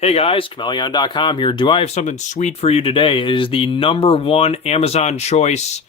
Hey guys, Chmelaeon.com here. Do I have something sweet for you today? It is the #1 Amazon choice,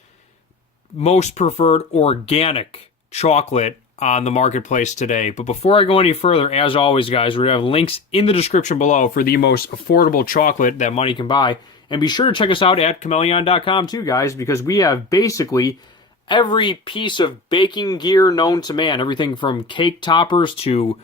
most preferred organic chocolate on the marketplace today. But before I go any further, as always, guys, we're going to have links in the description below for the most affordable chocolate that money can buy. And be sure to check us out at Chmelaeon.com too, guys, because we have basically every piece of baking gear known to man. Everything from cake toppers to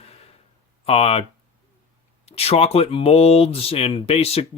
chocolate molds and basic,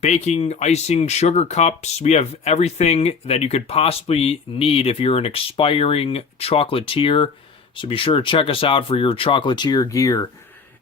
baking, icing, sugar cups. We have everything that you could possibly need if you're an aspiring chocolatier. So be sure to check us out for your chocolatier gear.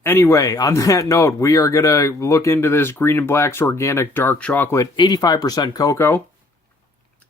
Anyway, on that note, we are going to look into this Green and Black's organic dark chocolate, 85% cocoa.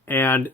And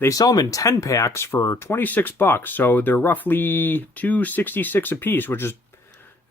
they sell them in 10 packs for $26. So they're roughly $2.66 a piece, which is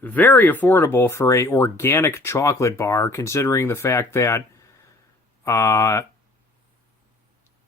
very affordable for a organic chocolate bar, considering the fact that,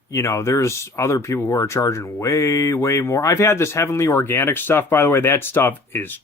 there's other people who are charging way, way more. I've had this Heavenly Organic stuff, by the way. That stuff is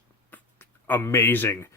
amazing.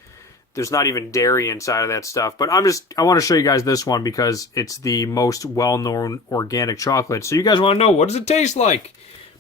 There's not even dairy inside of that stuff. But I want to show you guys this one because it's the most well-known organic chocolate. So you guys want to know, what does it taste like?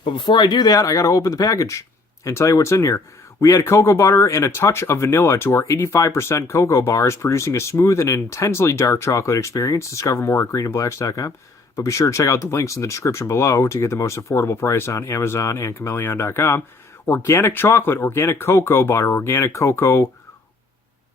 But before I do that, I got to open the package and tell you what's in here. We add cocoa butter and a touch of vanilla to our 85% cocoa bars, producing a smooth and intensely dark chocolate experience. Discover more at greenandblacks.com. But be sure to check out the links in the description below to get the most affordable price on Amazon and Chmelaeon.com. Organic chocolate, organic cocoa butter, organic cocoa,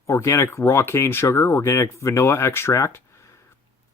organic raw cane sugar, organic vanilla extract.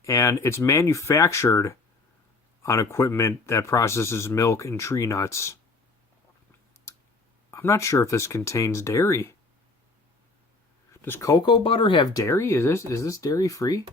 And it's manufactured on equipment that processes milk and tree nuts. I'm not sure if this contains dairy. Does cocoa butter have dairy? Is this dairy free?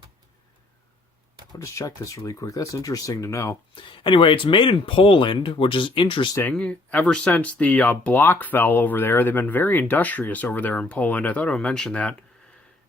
I'll just check this really quick. That's interesting to know. Anyway, it's made in Poland, which is interesting. Ever since the block fell over there, they've been very industrious over there in Poland. I thought I would mention that.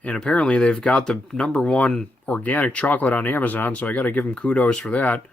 And apparently they've got the #1 organic chocolate on Amazon, so I got to give them kudos for that.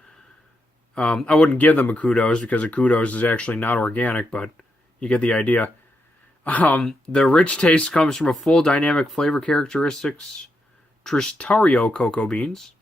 I wouldn't give them a kudos because a kudos is actually not organic, but you get the idea. The rich taste comes from a full dynamic flavor characteristics Tristario cocoa beans.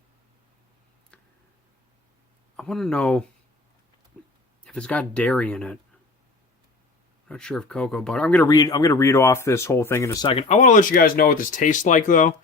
I want to know if it's got dairy in it. Not sure if cocoa butter. I'm gonna read off this whole thing in a second. I want to let you guys know what this tastes like, though.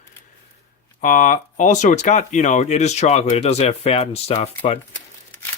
Also, it's got, it is chocolate. It does have fat and stuff, but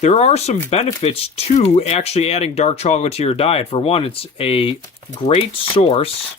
there are some benefits to actually adding dark chocolate to your diet. For one, it's a great source.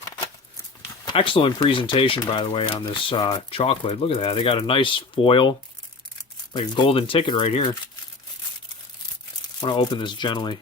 Excellent presentation, by the way, on this chocolate. Look at that. They got a nice foil, like a golden ticket right here. I want to open this gently.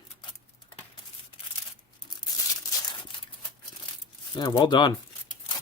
Yeah, well done.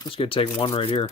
Let's go take one right here.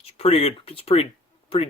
It's pretty good. It's pretty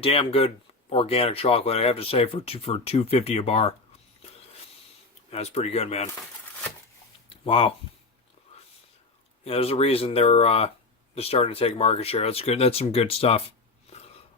damn good organic chocolate, I have to say, for $2.50 a bar. That's pretty good, man. Wow. Yeah, there's a reason they're starting to take market share. That's good. That's some good stuff.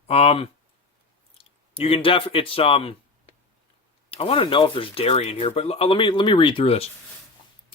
You can it's I want to know if there's dairy in here, but let me read through this.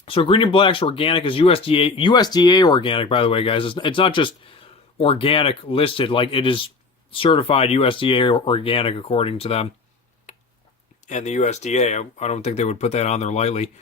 So Green and Black's organic is USDA organic, by the way, guys. It's not just organic listed, like it is certified USDA organic according to them. And the USDA, I don't think they would put that on there lightly.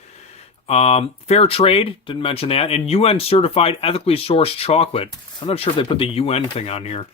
Fair trade, didn't mention that. And UN certified ethically sourced chocolate. I'm not sure if they put the UN thing on here.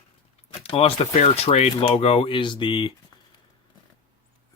Unless the fair trade logo is the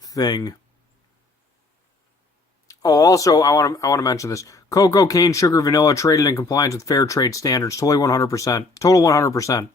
thing. Oh, also, I want to mention this. Cocoa, cane, sugar, vanilla traded in compliance with fair trade standards. Totally 100%. Total 100%.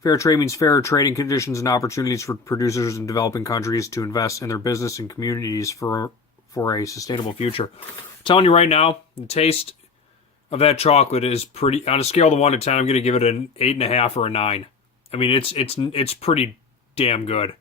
Fair trade means fair trading conditions and opportunities for producers in developing countries to invest in their business and communities for a sustainable future. I'm telling you right now, the taste of that chocolate is pretty. On a scale of 1 to 10, I'm going to give it an 8.5 or a 9. I mean, it's pretty damn good.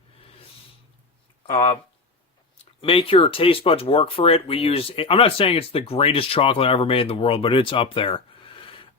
Make your taste buds work for it. I'm not saying it's the greatest chocolate ever made in the world, but it's up there.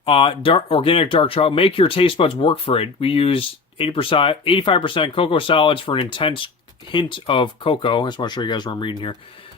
Organic dark chocolate. Make your taste buds work for it. We use 85% cocoa solids for an intense hint of cocoa. I just want to show you guys what I'm reading here.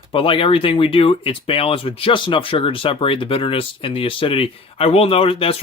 But like everything we do, it's balanced with just enough sugar to separate the bitterness and the acidity. I will note that's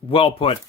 well put.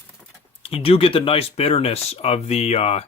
You do get the nice bitterness of the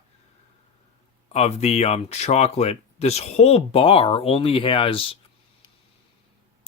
chocolate. This whole bar only has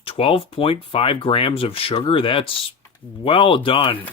12.5 grams of sugar. That's well done.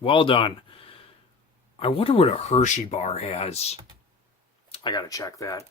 Well done. I wonder what a Hershey bar has. I gotta check that.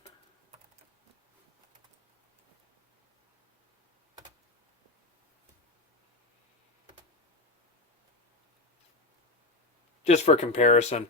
Just for comparison.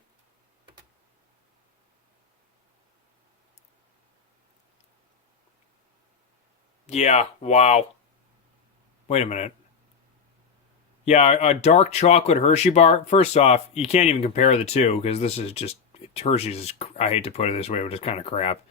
Yeah, wow. Wait a minute. Yeah, a dark chocolate Hershey bar. First off, you can't even compare the two because this is just Hershey's is, I hate to put it this way, but it's kind of crap.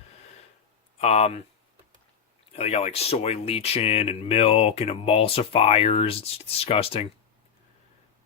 They got like soy leaching and milk and emulsifiers. It's disgusting.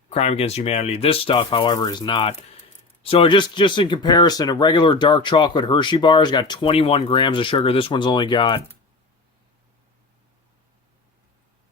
Crime against humanity. This stuff, however, is not. So just in comparison, a regular dark chocolate Hershey bar has got 21 grams of sugar. This one's only got,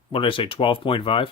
what did I say, 12.5?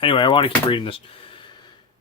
Anyway, I want to keep reading this.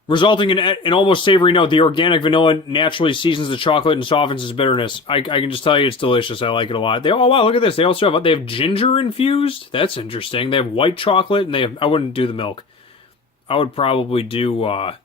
Resulting in an almost savory note, the organic vanilla naturally seasons the chocolate and softens its bitterness. I can just tell you it's delicious. I like it a lot. Oh, wow, look at this. They also have ginger infused. That's interesting. They have white chocolate, and I wouldn't do the milk. I would probably do, I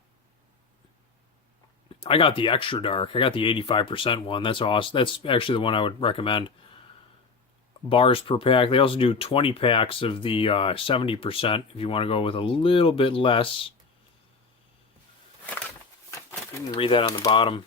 got the extra dark. I got the 85% one. That's awesome. That's actually the one I would recommend. Bars per pack. They also do 20 packs of the 70% if you want to go with a little bit less. You can read that on the bottom.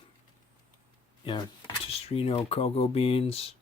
Yeah, Testrino cocoa beans.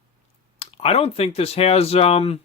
I don't think this has, dude, I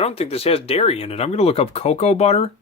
don't think this has dairy in it. I'm going to look up cocoa butter.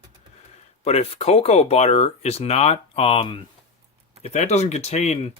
But if cocoa butter is not, if that doesn't contain...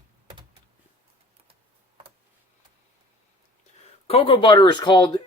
Cocoa butter is called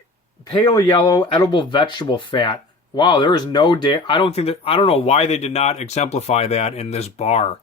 pale yellow edible vegetable fat. Wow, there is no dairy. I don't know why they did not exemplify that in this bar.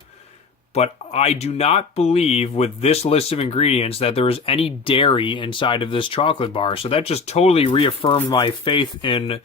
But I do not believe with this list of ingredients that there is any dairy inside of this chocolate bar. So that just totally reaffirmed my faith in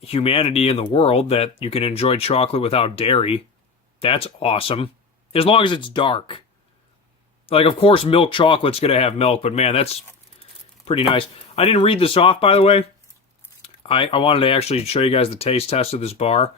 humanity in the world, that you can enjoy chocolate without dairy. That's awesome. As long as it's dark. Like, of course, milk chocolate's going to have milk, but man, that's pretty nice. I didn't read this off, by the way. I wanted to actually show you guys the taste test of this bar.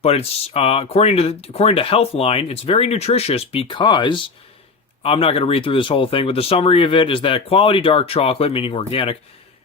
But it's according to Healthline, it's very nutritious because I'm not going to read through this whole thing, but the summary of it is that quality dark chocolate, meaning organic,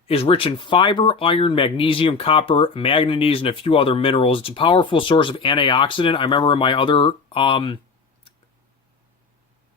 is rich in fiber, iron, magnesium, copper, manganese, and a few other minerals. It's a powerful source of antioxidant. I remember in my other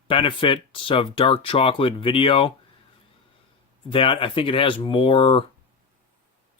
benefits of dark chocolate video that I think it has more.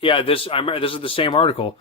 Yeah, this is the same article.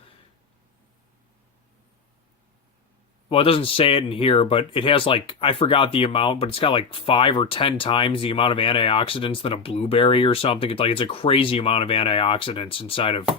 Well, it doesn't say it in here, but it has like, I forgot the amount, but it's got like 5 or 10 times the amount of antioxidants than a blueberry or something. It's a crazy amount of antioxidants inside of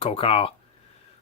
cacao.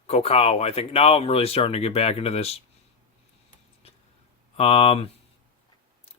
Cacao, I think. Now I'm really starting to get back into this.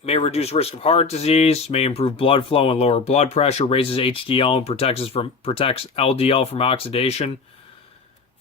May reduce risk of heart disease, may improve blood flow and lower blood pressure, raises HDL and protects LDL from oxidation.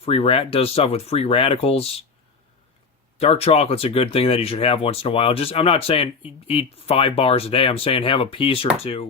Does stuff with free radicals. Dark chocolate's a good thing that you should have once in a while. I'm not saying eat 5 bars a day. I'm saying have a piece or two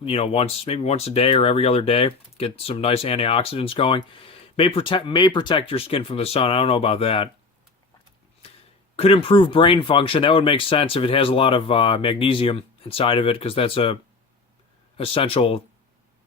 maybe once a day or every other day. Get some nice antioxidants going. May protect your skin from the sun. I don't know about that. Could improve brain function. That would make sense if it has a lot of magnesium inside of it, because that's a essential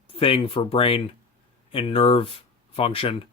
thing for brain and nerve function.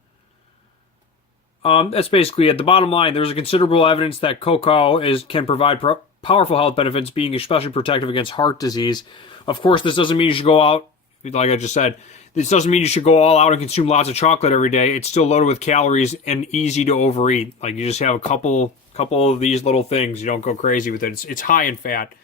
That's basically it. The bottom line, there's a considerable evidence that cocoa can provide powerful health benefits, being especially protective against heart disease. Of course, this doesn't mean you should go out, like I just said, this doesn't mean you should go all out and consume lots of chocolate every day. It's still loaded with calories and easy to overeat. Like, you just have a couple of these little things. You don't go crazy with it. It's high in fat.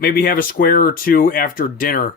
Maybe have a square or two after dinner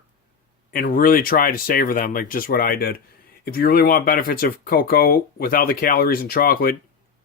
and really try to savor them, like just what I did. If you really want benefits of cocoa without the calories in chocolate,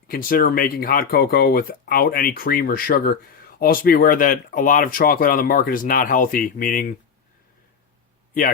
consider making hot cocoa without any cream or sugar. Also be aware that a lot of chocolate on the market is not healthy, meaning,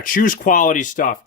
choose quality stuff.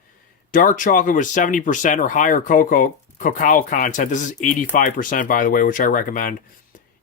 Dark chocolate with 70% or higher cacao content. This is 85%, by the way, which I recommend.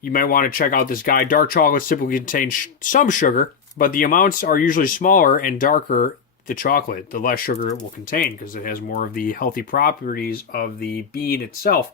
You might want to check out this guide. Dark chocolates typically contain some sugar, but the amounts are usually smaller and darker the chocolate, the less sugar it will contain because it has more of the healthy properties of the bean itself.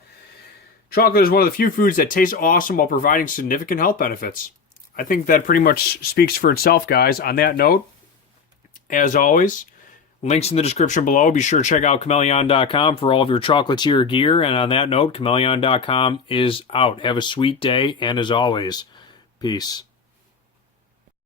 Chocolate is one of the few foods that taste awesome while providing significant health benefits. I think that pretty much speaks for itself, guys. On that note, as always, links in the description below. Be sure to check out Chmelaeon.com for all of your chocolatier gear. And on that note, Chmelaeon.com is out. Have a sweet day, and as always, peace.